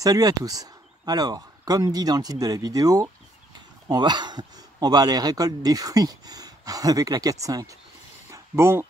Salut à tous. Alors, comme dit dans le titre de la vidéo, on va aller récolter des fruits avec la 4.5. Bon,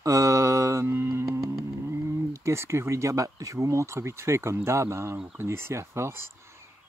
qu'est-ce que je voulais dire? Je vous montre vite fait comme d'hab, hein, vous connaissez à force.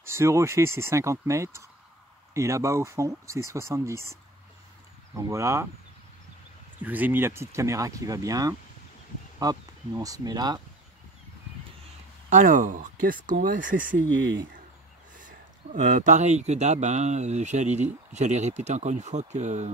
Ce rocher c'est 50 mètres et là-bas au fond c'est 70. Donc voilà, je vous ai mis la petite caméra qui va bien. Hop, nous on se met là. Alors, qu'est-ce qu'on va s'essayer? Pareil que d'hab, hein, j'allais répéter encore une fois que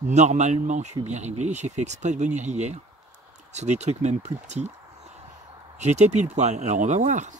normalement je suis bien réglé. J'ai fait exprès de venir hier, sur des trucs même plus petits. J'étais pile poil, alors on va voir.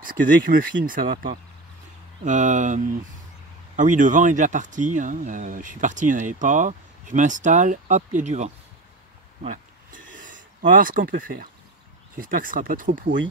Parce que dès que je me filme, ça va pas. Ah oui, le vent est de la partie, hein. Je suis parti, il n'y en avait pas. Je m'installe, hop, il y a du vent. Voilà. On va voir ce qu'on peut faire. J'espère que ce ne sera pas trop pourri.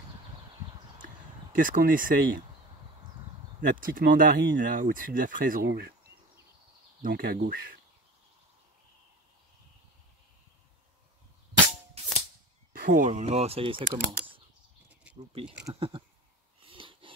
Qu'est-ce qu'on essaye? La petite mandarine là au-dessus de la fraise rouge, donc à gauche. Oh là là, ça y est, ça commence. Loupé.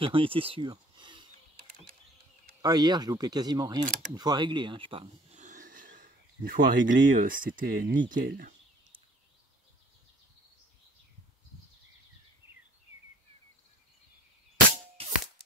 J'en étais sûr. Ah, hier je loupais quasiment rien. Une fois réglé, hein, je parle. Une fois réglé, c'était nickel.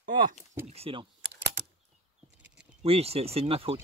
Oh, excellent. Oui, c'est de ma faute.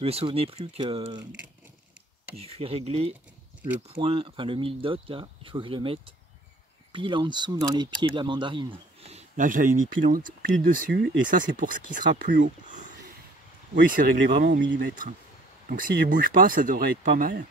Je me souvenais plus que je suis réglé le point, enfin le 1000 dot là, il faut que je le mette pile en dessous dans les pieds de la mandarine. Là j'avais mis pile dessus et ça c'est pour ce qui sera plus haut. Oui, c'est réglé vraiment au millimètre. Donc si je bouge pas, ça devrait être pas mal.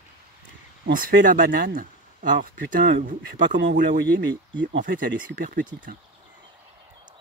On se fait la banane. Alors putain, je sais pas comment vous la voyez, mais en fait elle est super petite.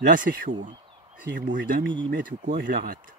Là c'est chaud. Si je bouge d'1 millimètre ou quoi, je la rate.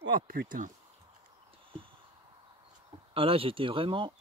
Oh putain. Ah là j'étais vraiment,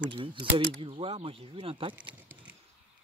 vous avez dû le voir, moi j'ai vu l'impact.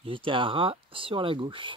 J'étais à ras sur la gauche.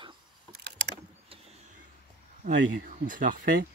Allez, on se la refait.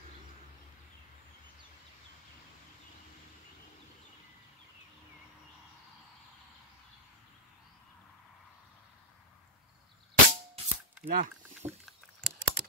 Là.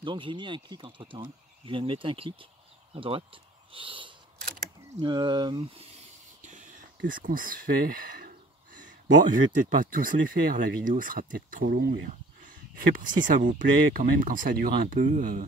Donc j'ai mis un clic entre temps. Hein. Je viens de mettre un clic à droite. Qu'est-ce qu'on se fait? Bon, je vais peut-être pas tous les faire. La vidéo sera peut-être trop longue. Je sais pas si ça vous plaît quand même quand ça dure un peu,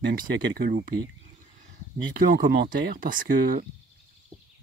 même s'il y a quelques loupés. Dites-le en commentaire parce que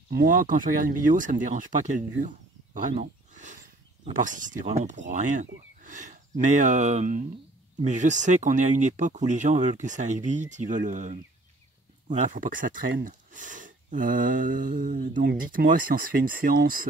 moi, quand je regarde une vidéo, ça me dérange pas qu'elle dure, vraiment. À part si c'était vraiment pour rien, quoi. Mais je sais qu'on est à une époque où les gens veulent que ça aille vite, ils veulent... voilà, faut pas que ça traîne. Donc dites-moi si on se fait une séance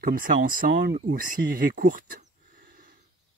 comme ça ensemble ou si j'ai courte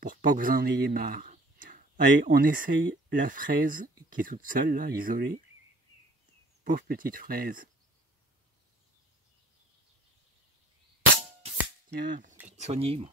pour pas que vous en ayez marre. Allez, on essaye la fraise qui est toute seule, là, isolée. Pauvre petite fraise. Tiens, je vais te soigner, moi.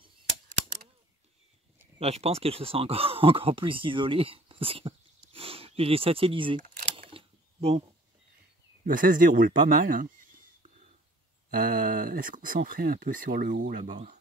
Là, je pense qu'elle se sent encore plus isolée parce que je l'ai satellisée. Bon, là, ça se déroule pas mal. Hein. Est-ce qu'on s'en ferait un peu sur le haut, là-bas?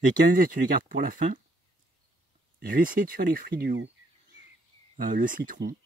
Les canettes, tu les gardes pour la fin. Je vais essayer de faire les fruits du haut. Le citron.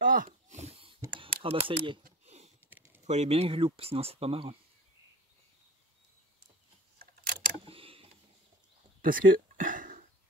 Ah! Ah bah ça y est. Faut aller bien que je loupe, sinon c'est pas marrant. Parce que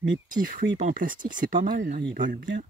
mes petits fruits en plastique, c'est pas mal, là, ils volent bien.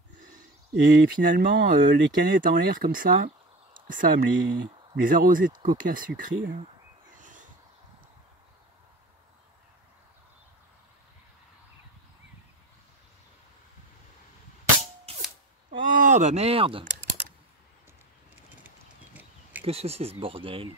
Et finalement, les canettes en l'air comme ça va me les arroser de coca sucré. Là. Oh bah merde! Qu'est-ce que c'est ce bordel?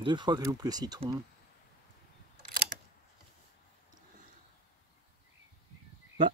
2 fois que je loupe le citron. Bah.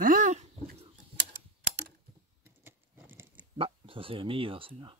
Hein? Bah, ça c'est la meilleure celle-là.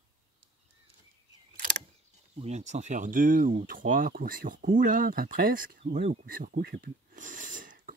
On vient de s'en faire 2 ou 3 coup sur coup là, enfin presque. Ouais, ou coup sur coup, je sais plus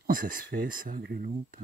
Comment ça se fait ça que je loupe?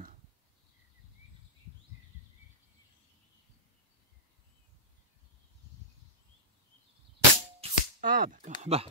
Ah bah,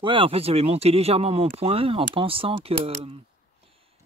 ouais, en fait j'avais monté légèrement mon point en pensant que...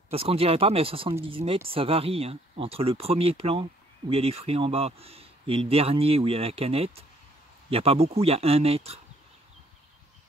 Parce qu'on dirait pas, mais à 70 mètres ça varie, hein, entre le premier plan où il y a les fruits en bas et le dernier où il y a la canette. Il n'y a pas beaucoup, il y a 1 mètre.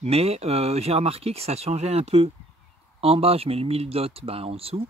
Mais j'ai remarqué que ça changeait un peu. En bas je mets le 1000 dots en dessous.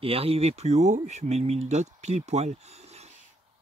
Et arrivé plus haut, je mets le 1000 dots pile poil.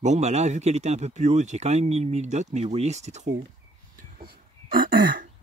Bon bah là, vu qu'elle était un peu plus haute, j'ai quand même mis le 1000 dots, mais vous voyez, c'était trop haut.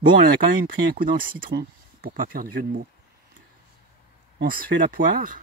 Bon, on a quand même pris un coup dans le citron, pour pas faire de jeu de mots. On se fait la poire.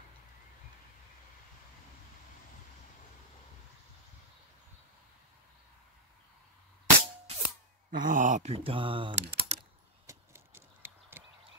Ah putain!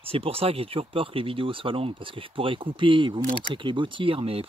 C'est pour ça que j'ai toujours peur que les vidéos soient longues, parce que je pourrais couper et vous montrer que les beaux tirs, mais...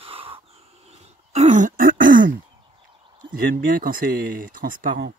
J'aime bien quand c'est transparent.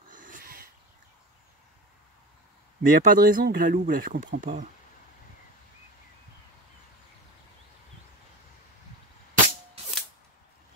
Mais il n'y a pas de raison que je la loupe, là, je comprends pas.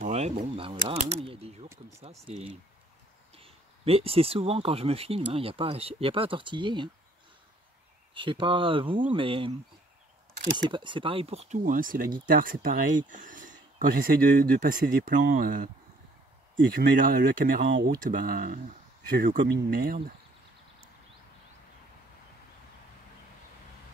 Ouais, bon, ben voilà, hein, il y a des jours comme ça, c'est... Mais c'est souvent quand je me filme, il n'y a pas à tortiller. Hein. Je sais pas vous, mais... Et c'est pareil pour tout, hein. C'est la guitare, c'est pareil. Quand j'essaye de passer des plans et que je mets la caméra en route, ben, je joue comme une merde.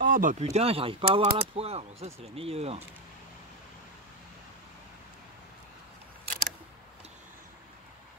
Oh bah putain, j'arrive pas à voir la poire. Bon, ça c'est la meilleure.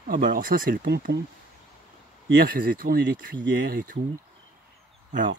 Ah bah alors ça c'est le pompon. Hier je faisais tourner les cuillères et tout. Alors,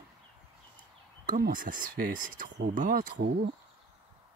comment ça se fait? C'est trop bas, trop haut,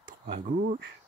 trop à gauche.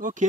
Ok.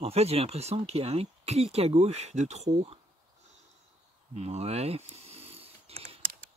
En fait j'ai l'impression qu'il y a un clic à gauche de trop. Ouais.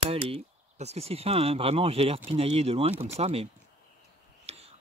Allez. Parce que c'est fin, hein. Vraiment j'ai l'air de pinailler de loin comme ça, mais...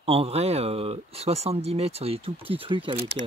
En vrai, 70 mètres sur des tout petits trucs avec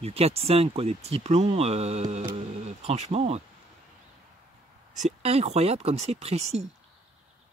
du 4-5, quoi, des petits plombs, franchement, c'est incroyable comme c'est précis.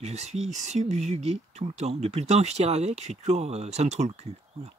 Je suis subjugué tout le temps. Depuis le temps que je tire avec, je suis toujours, ça me trouve le cul. Voilà.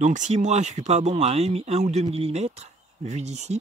Donc si moi je suis pas bon à 1 ou 2 mm, vu d'ici,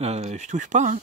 je touche pas. Hein.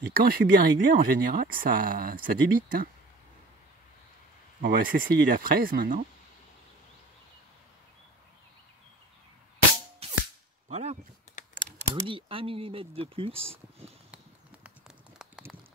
Et quand je suis bien réglé, en général, ça débite. Hein. On va s'essayer la fraise maintenant. Voilà. Je vous dis 1 mm de plus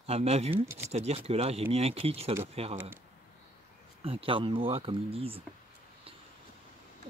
à ma vue, c'est-à-dire que là j'ai mis un clic, ça doit faire un quart de mois comme ils disent.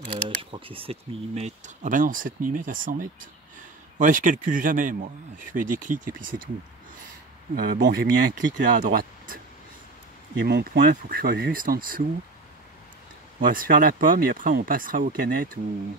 Je crois que c'est 7 mm. Ah bah non, 7 mm à 100 mètres. Ouais, je calcule jamais moi, je fais des clics et puis c'est tout. Bon, j'ai mis un clic là à droite. Et mon point, il faut que je sois juste en dessous. On va se faire la pomme et après on passera aux canettes ou...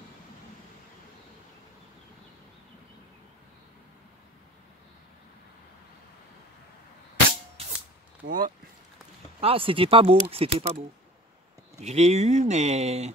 Oh. Ah, c'était pas beau, c'était pas beau. Je l'ai eu, mais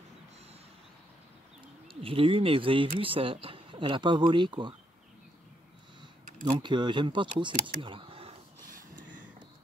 vous avez vu, ça, elle a pas volé, quoi. Donc, j'aime pas trop ces tirs, là.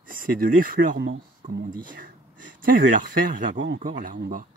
C'est de l'effleurement, comme on dit. Tiens, je vais la refaire, je la vois encore, là, en bas.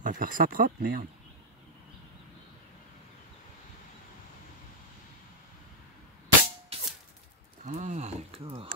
On va faire ça propre, merde. Ah, d'accord.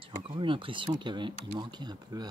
J'ai encore eu l'impression qu'il manquait un peu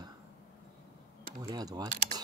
pour aller à droite.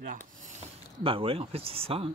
Là. Bah ouais, en fait c'est ça. Hein.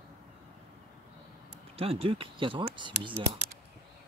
Putain, 2 clics à droite, c'est bizarre.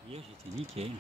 Hier j'étais nickel.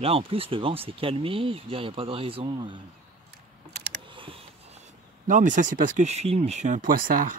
Là en plus le vent s'est calmé, je veux dire, il n'y a pas de raison. Non mais ça c'est parce que je filme, je suis un poissard.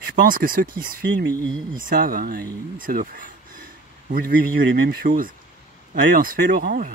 Je pense que ceux qui se filment, ils savent, hein, ça doit... Vous devez vivre les mêmes choses. Allez, on se fait l'orange.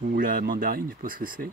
Ou la mandarine, je sais pas ce que c'est.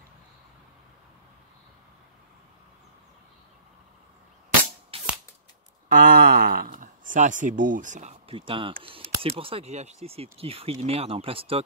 Ah, Ça, c'est beau, ça. Putain. C'est pour ça que j'ai acheté ces petits fruits de merde en plastoc.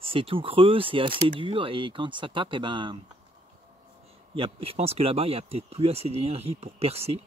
C'est tout creux, c'est assez dur, et quand ça tape, eh ben, je pense que là-bas, il n'y a peut-être plus assez d'énergie pour percer.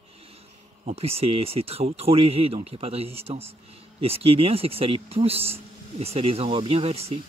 En plus, c'est trop léger, donc il n'y a pas de résistance. Et ce qui est bien, c'est que ça les pousse, et ça les envoie bien valser.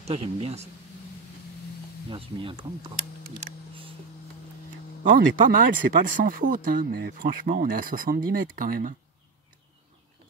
Putain, j'aime bien ça. Regarde, j'ai mis un plan ou pas? Oh, on est pas mal, c'est pas le sans faute, hein, mais franchement, on est à 70 mètres quand même. Hein.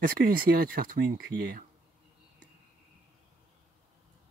Est-ce que j'essayerais de faire tourner une cuillère?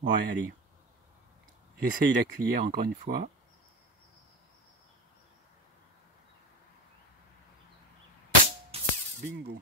Ouais, allez. J'essaye la cuillère encore une fois. Bingo.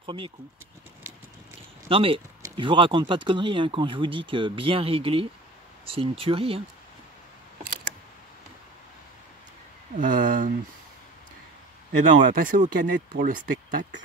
Premier coup. Non mais, je vous raconte pas de conneries, hein, quand je vous dis que bien réglé, c'est une tuerie. Hein. Eh ben, on va passer aux canettes pour le spectacle.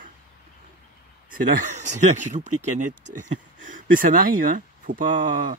C'est là que je loupe les canettes. Mais ça m'arrive, hein. Faut pas...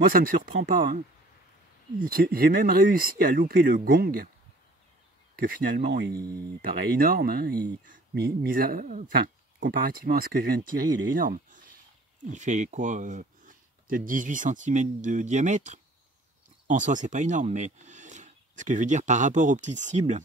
Moi, ça me surprend pas. Hein. J'ai même réussi à louper le gong, que finalement, il paraît énorme. Hein. Enfin, comparativement à ce que je viens de tirer, il est énorme. Il fait quoi peut-être 18 cm de diamètre. En soi, c'est pas énorme, mais ce que je veux dire, par rapport aux petites cibles,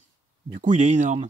du coup, il est énorme.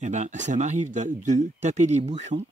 Et ben, ça m'arrive de taper des bouchons.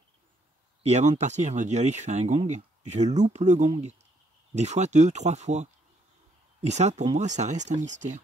Et avant de partir, je me dis, allez, je fais un gong. Je loupe le gong. Des fois, 2, 3 fois. Et ça, pour moi, ça reste un mystère.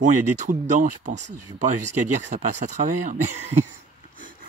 Bon, il y a des trous dedans, je pense. Je ne vais pas jusqu'à dire que ça passe à travers, mais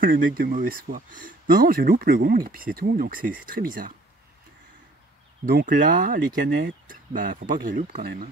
le mec de mauvaise foi. Non, non, je loupe le gong, et puis c'est tout. Donc, c'est très bizarre. Donc là, les canettes, bah, faut pas que je les loupe quand même. Hein.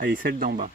Allez, celle d'en bas.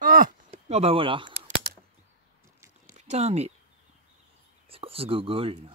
Ah! Oh bah voilà. Putain, mais... C'est quoi ce gogol là?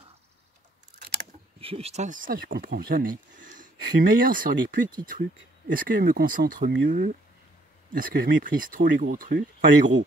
Ça, je comprends jamais. Je suis meilleur sur les petits trucs. Est-ce que je me concentre mieux? Est-ce que je méprise trop les gros trucs? Enfin, les gros.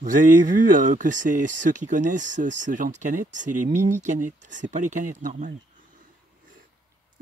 Vous avez vu que c'est ceux qui connaissent ce genre de canettes, c'est les mini canettes. C'est pas les canettes normales.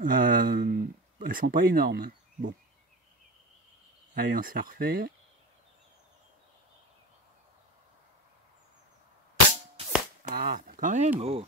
Elles sont pas énormes. Hein. Bon. Allez, on se la refait. Ah, quand même, oh.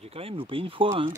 J'ai quand même loupé une fois. Hein.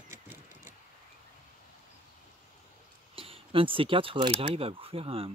Un de ces quatre, il faudrait que j'arrive à vous faire un...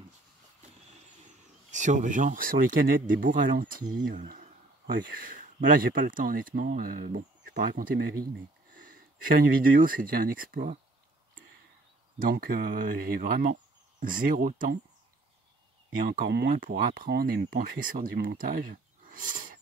Genre sur les canettes, des beaux ralentis. Ouais. Bah là, j'ai pas le temps, honnêtement. Bon, je vais pas raconter ma vie, mais faire une vidéo, c'est déjà un exploit. Donc, j'ai vraiment zéro temps. Et encore moins pour apprendre et me pencher sur du montage.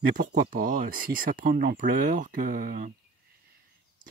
Mais pourquoi pas, si ça prend de l'ampleur, qu'il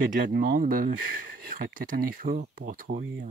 y a de la demande, ben, je ferai peut-être un effort pour retrouver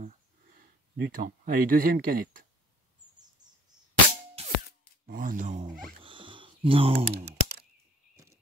du temps. Allez, deuxième canette. Oh non, non.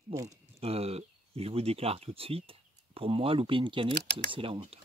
Bon, je vous déclare tout de suite, pour moi, louper une canette, c'est la honte.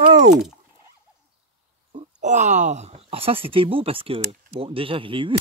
Oh! Oh! Ah, ça, c'était beau parce que, bon, déjà, je l'ai eu,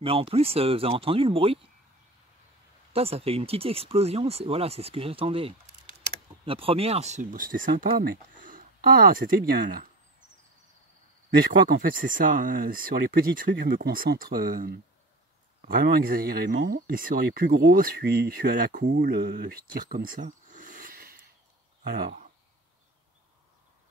mais en plus, vous avez entendu le bruit? Ça fait une petite explosion, voilà, c'est ce que j'attendais. La première, c'était sympa, mais... Ah, c'était bien, là. Mais je crois qu'en fait, c'est ça, hein. Sur les petits trucs, je me concentre vraiment exagérément, et sur les plus gros, je suis à la cool, je tire comme ça. Alors...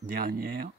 Dernière.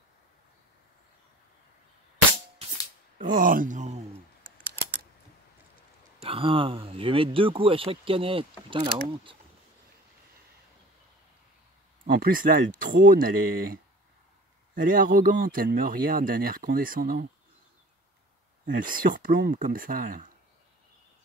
Oh non! Putain, je vais mettre 2 coups à chaque canette. Putain, la honte. En plus, là, elle trône, elle est arrogante, elle me regarde d'un air condescendant. Elle surplombe comme ça, là.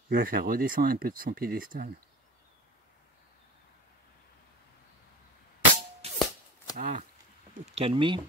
Je vais la faire redescendre un peu de son piédestal. Ah, calmer.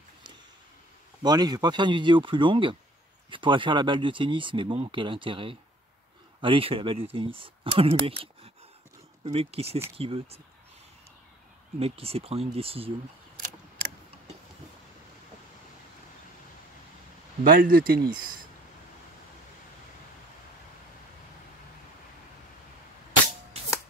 Bon, allez, je vais pas faire une vidéo plus longue. Je pourrais faire la balle de tennis, mais bon, quel intérêt. Allez, je fais la balle de tennis. Le mec qui sait ce qu'il veut. T'sais. Le mec qui sait prendre une décision. Balle de tennis.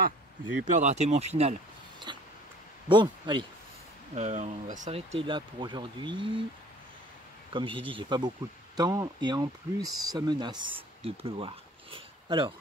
Ah, j'ai eu peur de rater mon final. Bon, allez, on va s'arrêter là pour aujourd'hui. Comme j'ai dit, j'ai pas beaucoup de temps et en plus ça menace de pleuvoir. Alors,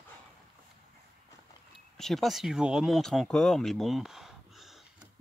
je sais pas si je vous remontre encore, mais bon,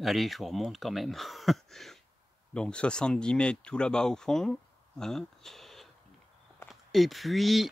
allez, je vous remonte quand même. Donc 70 mètres tout là-bas au fond. Hein. Et puis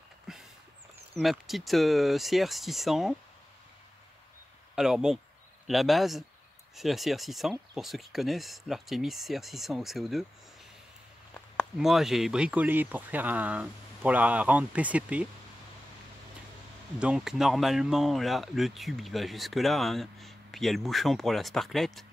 ma petite CR600. Alors bon, la base c'est la CR600 pour ceux qui connaissent l'Artemis CR600 au CO2. Moi j'ai bricolé pour la rendre PCP. Donc normalement là le tube il va jusque là, hein. Puis il y a le bouchon pour la sparklette.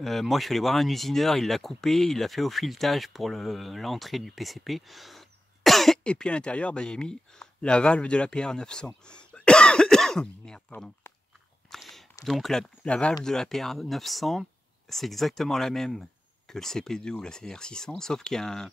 Moi je suis allé voir un usineur, il l'a coupé, il l'a fait au filetage pour l'entrée du PCP. Et puis à l'intérieur j'ai mis la valve de la PR900. Merde, pardon. Donc la valve de la PR900 c'est exactement la même que le CP2 ou la CR600, sauf qu'il y a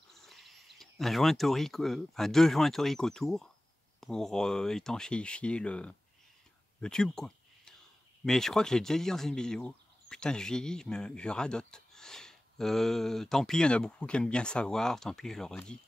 un joint torique, enfin deux joints toriques autour pour étanchéifier le tube quoi. Mais je crois que je l'ai déjà dit dans une vidéo. Putain, je vieillis, je radote. Tant pis, il y en a beaucoup qui aiment bien savoir, tant pis, je le redis.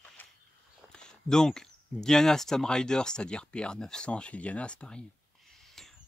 Donc, Diana Storm Rider, c'est-à-dire PR900 chez Diana, c'est pareil.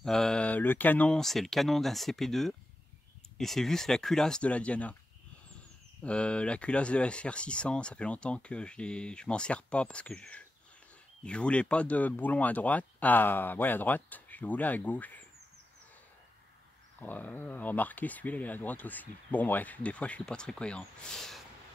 Le canon, c'est le canon d'un CP2, et c'est juste la culasse de la Diana. La culasse de la CR600, ça fait longtemps que je m'en sers pas, parce que je voulais pas de boulon à droite. Ah, ouais, à droite, je voulais à gauche. Remarquez, celui-là il est à droite aussi. Bon bref, des fois je suis pas très cohérent.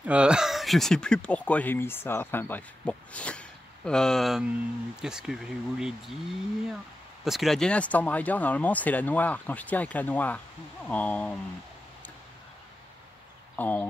Je sais plus pourquoi j'ai mis ça. Enfin bref, bon. Qu'est-ce que je voulais dire? Parce que la Diana Storm Rider, normalement c'est la noire. Quand je tire avec la noire en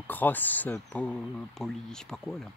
cross poly, je sais pas quoi là.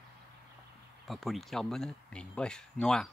Pas polycarbonate, mais bref, noir.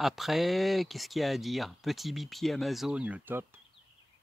Après, qu'est-ce qu'il y a à dire? Petit bipied Amazon, le top.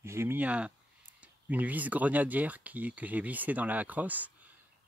J'ai mis une vis grenadière que j'ai vissée dans la crosse.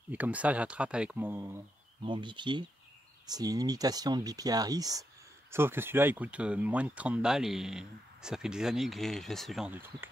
Et comme ça, j'attrape avec mon bipied. C'est une imitation de bipied Harris. Sauf que celui-là, il coûte moins de 30 balles et ça fait des années que j'ai ce genre de truc.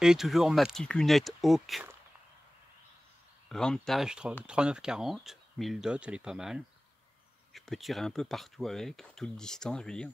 Et toujours ma petite lunette Hawk Vantage 3940. 1000 dots, elle est pas mal. Je peux tirer un peu partout avec, toute distance, je veux dire.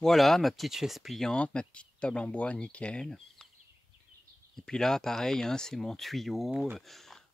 Voilà, ma petite chaise pliante, ma petite table en bois, nickel. Et puis là, pareil, hein, c'est mon tuyau.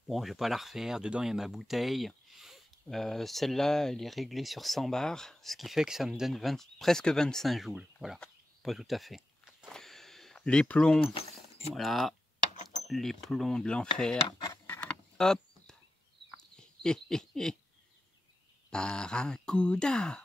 Bon, je vais pas la refaire. Dedans, il y a ma bouteille. Celle-là, elle est réglée sur 100 bars, ce qui fait que ça me donne presque 25 joules. Voilà, pas tout à fait. Les plombs, voilà, les plombs de l'enfer. Hop. Barracuda.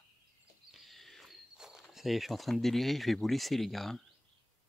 Ça y est, je suis en train de délirer, je vais vous laisser les gars, hein,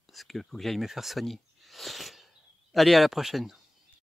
parce qu'il faut que j'aille me faire soigner. Allez, à la prochaine.